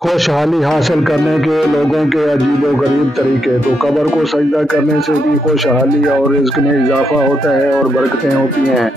खुशहाली हासिल करने के लोगों के अजीब व गरीब तरीके। तो कब्र को सजदा करने से भी खुशहाली और रिज्क में इजाफा होता है और बरकतें होती हैं।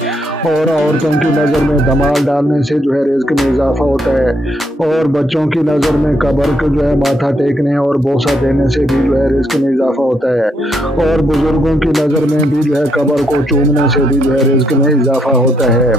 और औरतों की नज़र में धमाल डालने से जो है रिज्क में इजाफा होता है। और बच्चों की नज़र में कब्र को जो है माथा टेकने और बोसा देने से भी जो है रिज्क में इजाफा होता है। और बुजुर्गों की नज़र में भी जो है कब्र को चूमने से भी जो है रिज्क में इजाफा होता है।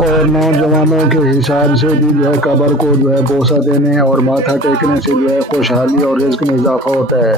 और नौजवानों के हिसाब से भी जो है कब्र को जो है बोसा देने और माथा टेकने से जो है खुशहाली और रिज्क में इजाफा होता है।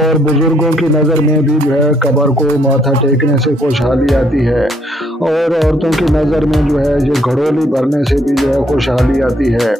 और बुजुर्गों की नज़र में भी जो है कब्र को माथा टेकने से खुशहाली आती है। और औरतों की नज़र में जो है ये घड़ोली भरने से भी जो है खुशहाली आती है।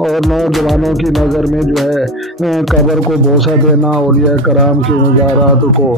और नौजवानों की नज़र में जो है कब्र को बोसा देना औलिया कराम की मुजारात को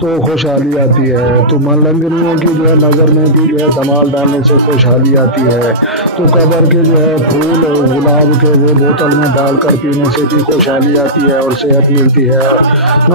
तो खुशहाली आती है। तो मलंगनियों की जो है नज़र में भी जो है धमाल डालने से खुशहाली आती है। तो कब्र के जो है फूल गुलाब के वो बोतल में डालकर पीने से भी खुशहाली आती है और सेहत मिलती है।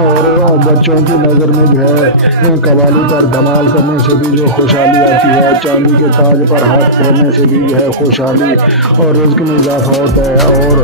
और बच्चों की नज़र में जो है कवाली पर धमाल करने से भी जो खुशहाली आती है। चांदी के ताज पर हाथ फेरने से भी जो है खुशहाली और रिज्क में इजाफा होता है। और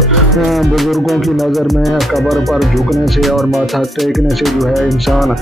बुजुर्गों की नज़र में कब्र पर झुकने से और माथा टेकने से जो है इंसान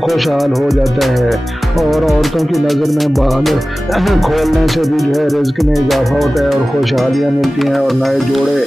खुशहाल हो जाता है। और औरतों की नज़र में बाल खोलने से भी जो है रिज्क में इजाफा होता है और खुशहालियाँ मिलती हैं और नए जोड़े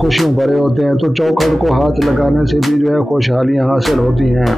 खुशियों भरे होते हैं। तो चौखट को हाथ लगाने से भी जो है खुशहालियाँ हासिल होती हैं।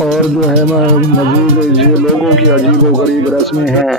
और जो है मजीद ये लोगों की अजीब व गरीब रस्में हैं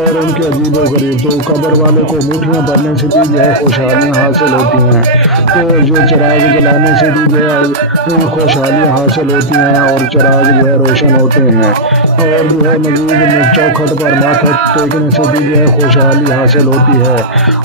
और उनके अजीब व गरीब। तो कब्र वाले को मुठियाँ भरने से भी जो है खुशहालियाँ हासिल होती हैं। तो जो चिराग जलाने से भी जो है खुशहालियाँ हासिल होती हैं और चिराग जो है रोशन होते हैं। और जो है मजीद चौखट पर माथा टेकने से भी जो है खुशहाली हासिल होती है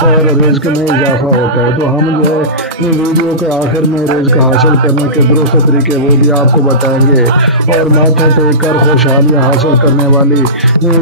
और रिज्क में इजाफा होता है। तो हम जो है वीडियो के आखिर में रिज्क हासिल करने के दुरुस्त तरीके वो भी आपको बताएंगे। और माथा टेक कर खुशहालियाँ हासिल करने वाली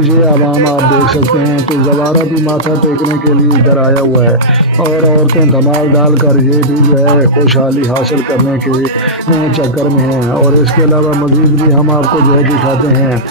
ये आवाम आप देख सकते हैं। तो ज़वारा भी माथा टेकने के लिए इधर आया हुआ है और औरतें धमाल डालकर ये भी जो है खुशहाली हासिल करने के चक्कर में हैं। और इसके अलावा मज़ीद भी हम आपको जो है दिखाते हैं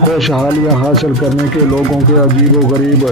खुशहालियाँ हासिल करने के लोगों के अजीब व गरीब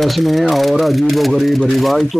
रस्में और अजीब व गरीब रिवाज।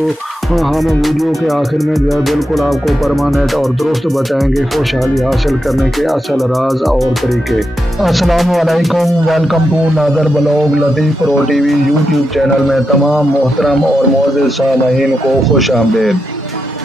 तो हम वीडियो के आखिर में जो है बिल्कुल आपको परमानेंट और दुरुस्त बताएंगे खुशहाली हासिल करने के असल राज और तरीके। अस्सलाम वालेकुम, welcome to another blog Latif pro TV YouTube channel में तमाम मोहतरम और मोअज़्ज़िज़ सामईन को खुश आमदीद।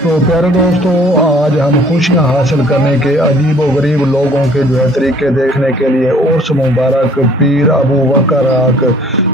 तो प्यारे दोस्तों, आज हम खुशियाँ हासिल करने के अजीब व गरीब लोगों के जो है तरीके देखने के लिए उर्स मुबारक पीर अबू बकर आक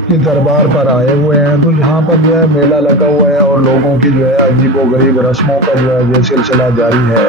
के दरबार पर आए हुए हैं। तो यहाँ पर जो है मेला लगा हुआ है और लोगों की जो है अजीब व गरीब रस्मों का जो है ये सिलसिला जारी है।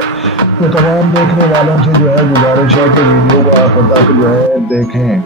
तो तमाम देखने वालों से जो है गुजारिश है कि वीडियो को आखिर तक जो है देखें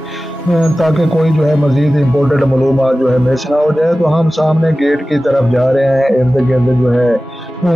ताकि कोई जो है मज़ीद इम्पोर्टेंट मालूमात जो है मिस ना हो जाए। तो हम सामने गेट की तरफ जा रहे हैं। इर्द गिर्द जो है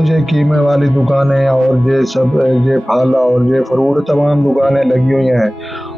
ये कीमे वाली दुकानें और ये सब ये फल और ये फ्रूट तमाम दुकानें लगी हुई हैं।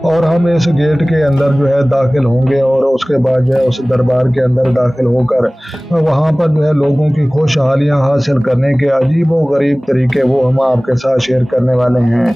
और हम इस गेट के अंदर जो है दाखिल होंगे और उसके बाद जो है उस दरबार के अंदर दाखिल होकर वहाँ पर जो है लोगों की खुशहालियाँ हासिल करने के अजीब व गरीब तरीके वो हम आपके साथ शेयर करने वाले हैं।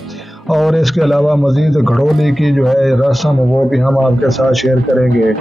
और इसके अलावा मज़ीद घड़ोली की जो है रस्म वो भी हम आपके साथ शेयर करेंगे।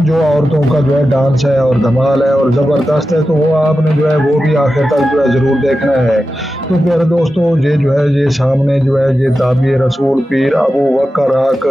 जो औरतों का जो है डांस है और धमाल है और ज़बरदस्त है, तो वो आपने जो है वो भी आखिर तक जो है ज़रूर देखना है। तो प्यारे दोस्तों, ये जो है ये सामने जो है ये ताबी रसूल पीर अबू बकर आक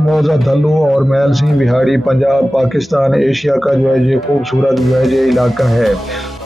मौजा धल्लू और महल सिंह बिहाड़ी पंजाब पाकिस्तान एशिया का जो है ये खूबसूरत जो है ये इलाका है।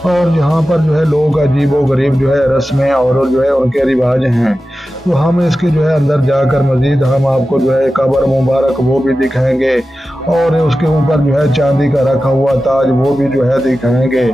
और यहाँ पर जो है लोग अजीब व गरीब जो है रस्में और जो है उनके रिवाज हैं। तो हम इसके जो है अंदर जाकर मज़ीद हम आपको जो है कब्र मुबारक वो भी दिखाएंगे और उसके ऊपर जो है चांदी का रखा हुआ ताज वो भी जो है दिखाएंगे।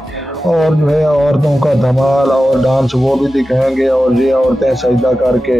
और जो है औरतों का धमाल और डांस वो भी दिखाएंगे। और ये औरतें सजदा करके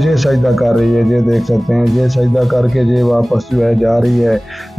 ये सजदा कर रही है, ये देख सकते हैं, ये सजदा करके ये वापस जो है जा रही है।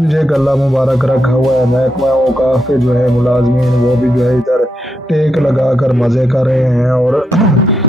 ये गला मुबारक रखा हुआ है। महकमा औकाफ के जो है मुलाजमीन वो भी जो है इधर टेक लगा कर मज़े कर रहे हैं। और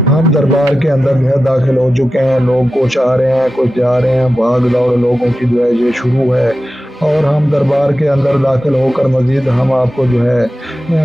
हम दरबार के अंदर जो है दाखिल हो चुके हैं। लोग कुछ आ रहे हैं कुछ जा रहे हैं, भाग दौड़ लोगों की जो है ये शुरू है। और हम दरबार के अंदर दाखिल होकर मज़ीद हम आपको जो है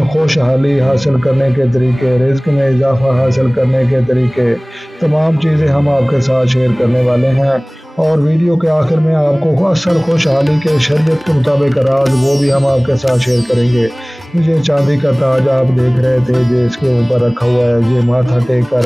खुशहाली हासिल करने के तरीके, रिज़्क में इजाफा हासिल करने के तरीके, तमाम चीज़ें हम आपके साथ शेयर करने वाले हैं। اور ویڈیو کے آخر میں آپ کو اصل خوشحالی کے شریعت کے مطابق راز وہ بھی ہم آپ کے ساتھ شیئر کریں گے۔ یہ چاندی کا تاج آپ دیکھ رہے تھے، یہ اس کے اوپر رکھا ہوا ہے، یہ ماتھا ٹیک کر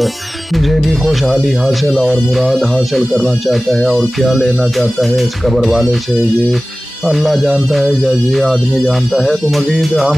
یہ بھی خوشحالی حاصل اور مراد حاصل کرنا چاہتا ہے، اور کیا لینا چاہتا ہے اس قبر والے سے یہ اللہ جانتا ہے یا یہ آدمی جانتا ہے۔ تو مزید ہم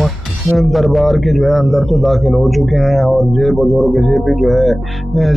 دربار کے اندر تو داخل ہو چکے ہیں، اور یہ بزرگ یہ بھی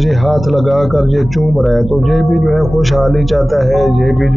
یہ ہاتھ لگا کر یہ چوم رہا ہے، تو یہ بھی خوشحالی چاہتا ہے، یہ بھی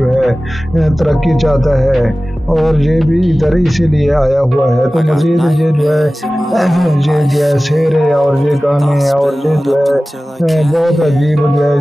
ترقی چاہتا ہے، اور یہ بھی ادھر اسی لیے آیا ہوا ہے۔ تو مزید یہ شعریں اور یہ گانے اور یہ بہت عجیب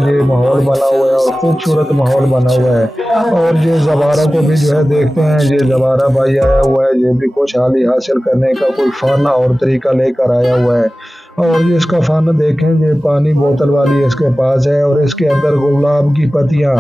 یہ ماحول بنا ہوا ہے، اور خوبصورت ماحول بنا ہوا ہے۔ اور یہ زبارہ کو بھی دیکھتے ہیں، یہ زبارہ بھائی آیا ہوا ہے، یہ بھی خوشحالی حاصل کرنے کا کوئی فن اور طریقہ لے کر آیا ہوا ہے۔ اور یہ اس کا فن دیکھیں، یہ پانی بوتل والی اس کے پاس ہے، اور اس کے اندر گلاب کی پتیاں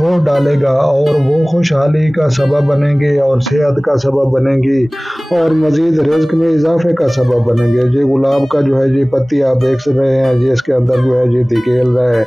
وہ ڈالے گا، اور وہ خوشحالی کا سبب بنیں گے، اور صحت کا سبب بنیں گی، اور مزید رزق میں اضافے کا سبب بنیں گے۔ یہ گلاب کا یہ پتی آپ دیکھ رہے ہیں، یہ اس کے اندر یہ دھکیل رہا ہے،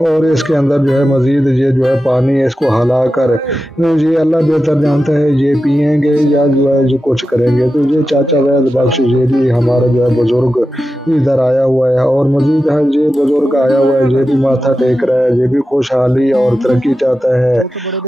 اور اس کے اندر مزید یہ پانی اس کو ہلا کر یہ اللہ بہتر جانتا ہے یہ پئیں گے یا یہ کچھ کریں گے۔ تو یہ چاچا وید بخش یہ بھی ہمارا بزرگ ادھر آیا ہوا ہے، اور مزید یہ بزرگ آیا ہوا ہے، یہ بھی ماتھا ٹیک رہا ہے، یہ بھی خوشحالی اور ترقی چاہتا ہے،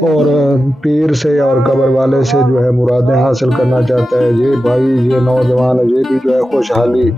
اور پیر سے اور قبر والے سے مرادیں حاصل کرنا چاہتا ہے۔ یہ بھائی یہ نوجوان یہ بھی خوشحالی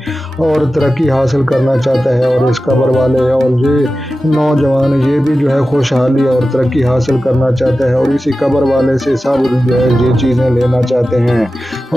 اور ترقی حاصل کرنا چاہتا ہے، اور اس قبر والے اور یہ نوجوان یہ بھی خوشحالی اور ترقی حاصل کرنا چاہتا ہے، اور اسی قبر والے سے سب یہ چیزیں لینا چاہتے ہیں،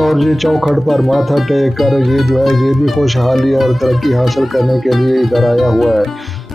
اور یہ چوکھٹ پر ماتھا ٹیک کر یہ بھی خوشحالی اور ترقی حاصل کرنے کے لیے ادھر آیا ہوا ہے۔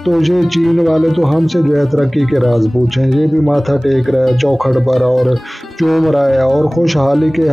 تو یہ چین والے تو ہم سے ترقی کے راز پوچھیں، یہ بھی ماتھا ٹیک رہا ہے چوکھٹ پر اور چوم رہا ہے، اور خوشحالی کے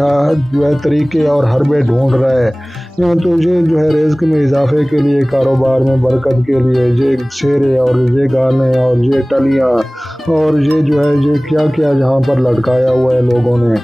طریقے اور حربے ڈھونڈ رہا ہے۔ تو یہ رزق میں اضافے کے لیے، کاروبار میں برکت کے لیے یہ شعریں اور یہ گانے اور یہ ٹلیاں اور یہ کیا کیا جہاں پر لٹکایا ہوا ہے لوگوں نے،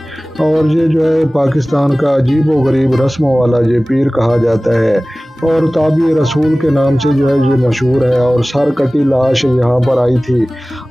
اور یہ پاکستان کا عجیب و غریب رسموں والا یہ پیر کہا جاتا ہے، اور تابع رسول کے نام سے یہ مشہور ہے، اور سر کٹی لاش یہاں پر آئی تھی،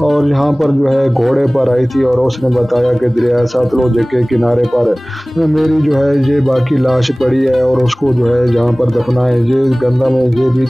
اور یہاں پر گھوڑے پر آئی تھی، اور اس نے بتایا کہ دریا ستلج کے کنارے پر میری یہ باقی لاش پڑی ہے، اور اس کو جہاں پر دفنائے، یہ گندم ہے، یہ بھی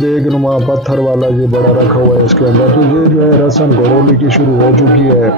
دیگ نما پتھر والا یہ بڑا رکھا ہوا ہے اس کے اندر۔ تو یہ رسم گھڑولی کی شروع ہو چکی ہے،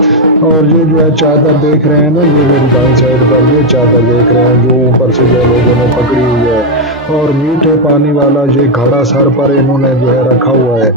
اور یہ چادر دیکھ رہے ہیں نا، یہ میری دائیں سائڈ پر یہ چادر دیکھ رہے ہیں جو اوپر سے لوگوں نے پکڑی ہوئی ہے، اور میٹھے پانی والا یہ گھڑا سر پر انہوں نے رکھا ہوا ہے،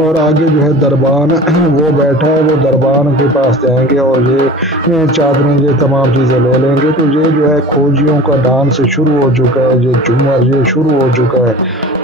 اور آگے دربان وہ بیٹھا ہے، وہ دربان کے پاس جائیں گے، اور یہ چادریں یہ تمام چیزیں لے لیں گے۔ تو یہ کھوجیوں کا ڈانس شروع ہو چکا ہے، یہ جھومر یہ شروع ہو چکا ہے،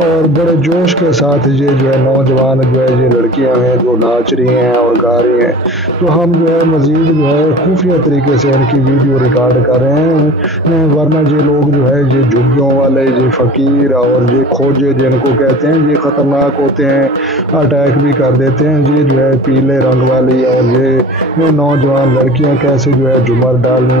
اور بڑے جوش کے ساتھ یہ نوجوان یہ لڑکیاں ہیں جو ناچ رہی ہیں اور گا رہی ہیں۔ تو ہم مزید خفیہ طریقے سے ان کی ویڈیو ریکارڈ کر رہے ہیں، ورنہ یہ لوگ یہ جھگیوں والے یہ فقیر اور یہ کھوجے جن کو کہتے ہیں یہ خطرناک ہوتے ہیں، اٹیک بھی کر دیتے ہیں۔ یہ پیلے رنگ والی اور یہ نوجوان لڑکیاں کیسے جھومر ڈال رہی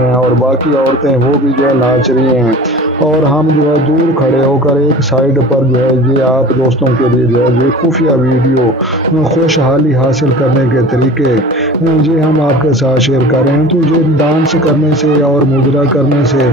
ہیں، اور باقی عورتیں وہ بھی ناچ رہی ہیں، اور ہم دور کھڑے ہو کر ایک سائیڈ پر یہ آپ دوستوں کے لیے یہ خفیہ ویڈیو خوشحالی حاصل کرنے کے طریقے یہ ہم آپ کے ساتھ شیئر کر رہے ہیں۔ تو یہ ڈانس کرنے سے اور مجرا کرنے سے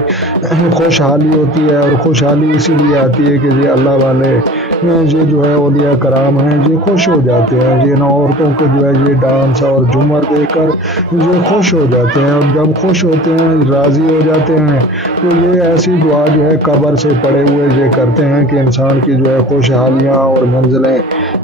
خوشحالی ہوتی ہے، اور خوشحالی اسی لیے آتی ہے کہ یہ اللہ والے یہ اولیاء کرام ہیں، یہ خوش ہو جاتے ہیں، یہ عورتوں کو یہ ڈانس اور جھومر دیکھ کر یہ خوش ہو جاتے ہیں، اور جب خوش ہوتے ہیں راضی ہو جاتے ہیں تو یہ ایسی دعا قبر سے پڑے ہوئے یہ کرتے ہیں کہ انسان کی خوشحالیاں اور منزلیں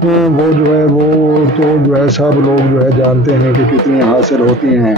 وہ تو سب لوگ جانتے ہیں کہ کتنی حاصل ہوتی ہیں۔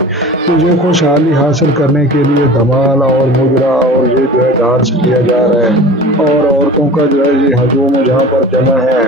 تو یہ خوشحالی حاصل کرنے کے لیے دھمال اور مجرا اور یہ ڈانس کیا جا رہا ہے، اور عورتوں کا یہ ہجوم جہاں پر جمع ہے،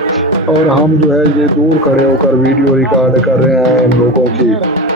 اور ہم یہ دور کھڑے ہو کر ویڈیو ریکارڈ کر رہے ہیں ان لوگوں کی۔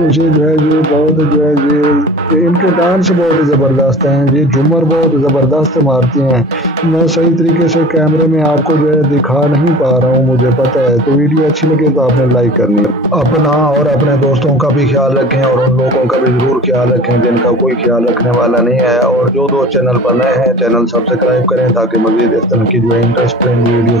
मुझे जो है ये बहुत जो है ये इनके डांस बहुत ज़बरदस्त हैं, ये झूमर बहुत ज़बरदस्त मारती हैं। मैं सही तरीके से कैमरे में आपको जो है दिखा नहीं पा रहा हूँ, मुझे पता है। तो वीडियो अच्छी लगे तो आपने लाइक करनी है। अपना और अपने दोस्तों का भी ख्याल रखें और उन लोगों का भी ज़रूर ख्याल रखें जिनका कोई ख्याल रखने वाला नहीं है। और जो दोस्त चैनल पर नए हैं चैनल सब्सक्राइब करें ताकि मज़ीद इस तरह की जो है इंटरेस्टिंग वीडियो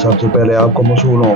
सबसे पहले आपको मौसूल हों।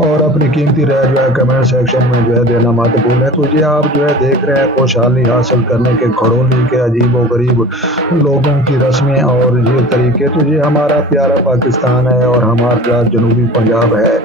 और अपनी कीमती राय जो है कमेंट सेक्शन में जो है देना मत भूलें। तो ये आप जो है देख रहे हैं खुशहाली हासिल करने के घड़ोली के अजीब व गरीब लोगों की रस्में और ये तरीके। तो ये हमारा प्यारा पाकिस्तान है और हमारा जनूबी पंजाब है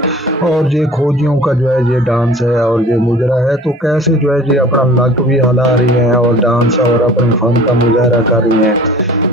और ये खोजियों का जो है ये डांस है और ये मुजरा है। तो कैसे जो है ये अपना लक भी हिला रही हैं और डांस और अपने फन का मुजाहरा कर रही हैं।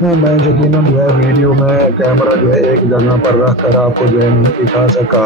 मैं यकीनन जो है वीडियो में कैमरा जो है एक जगह पर रख कर आपको जो है नहीं दिखा सका,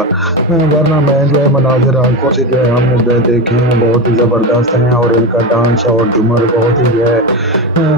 वरना मैं जो है मनाजिर आंखों से जो है हमने जो है देखे हैं बहुत ही ज़बरदस्त हैं। और इनका डांस और झूमर बहुत ही जो है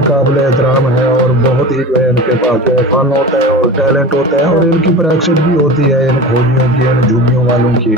काबिल एहतराम है और बहुत ही जो है इनके पास जो है फन होता है और टैलेंट होता है और इनकी प्रैक्टिस भी होती है इन खोजियों की, इन झूमियों वालों की।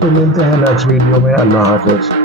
तो मिलते हैं नेक्स्ट वीडियो में। अल्लाह हाफ़िज़।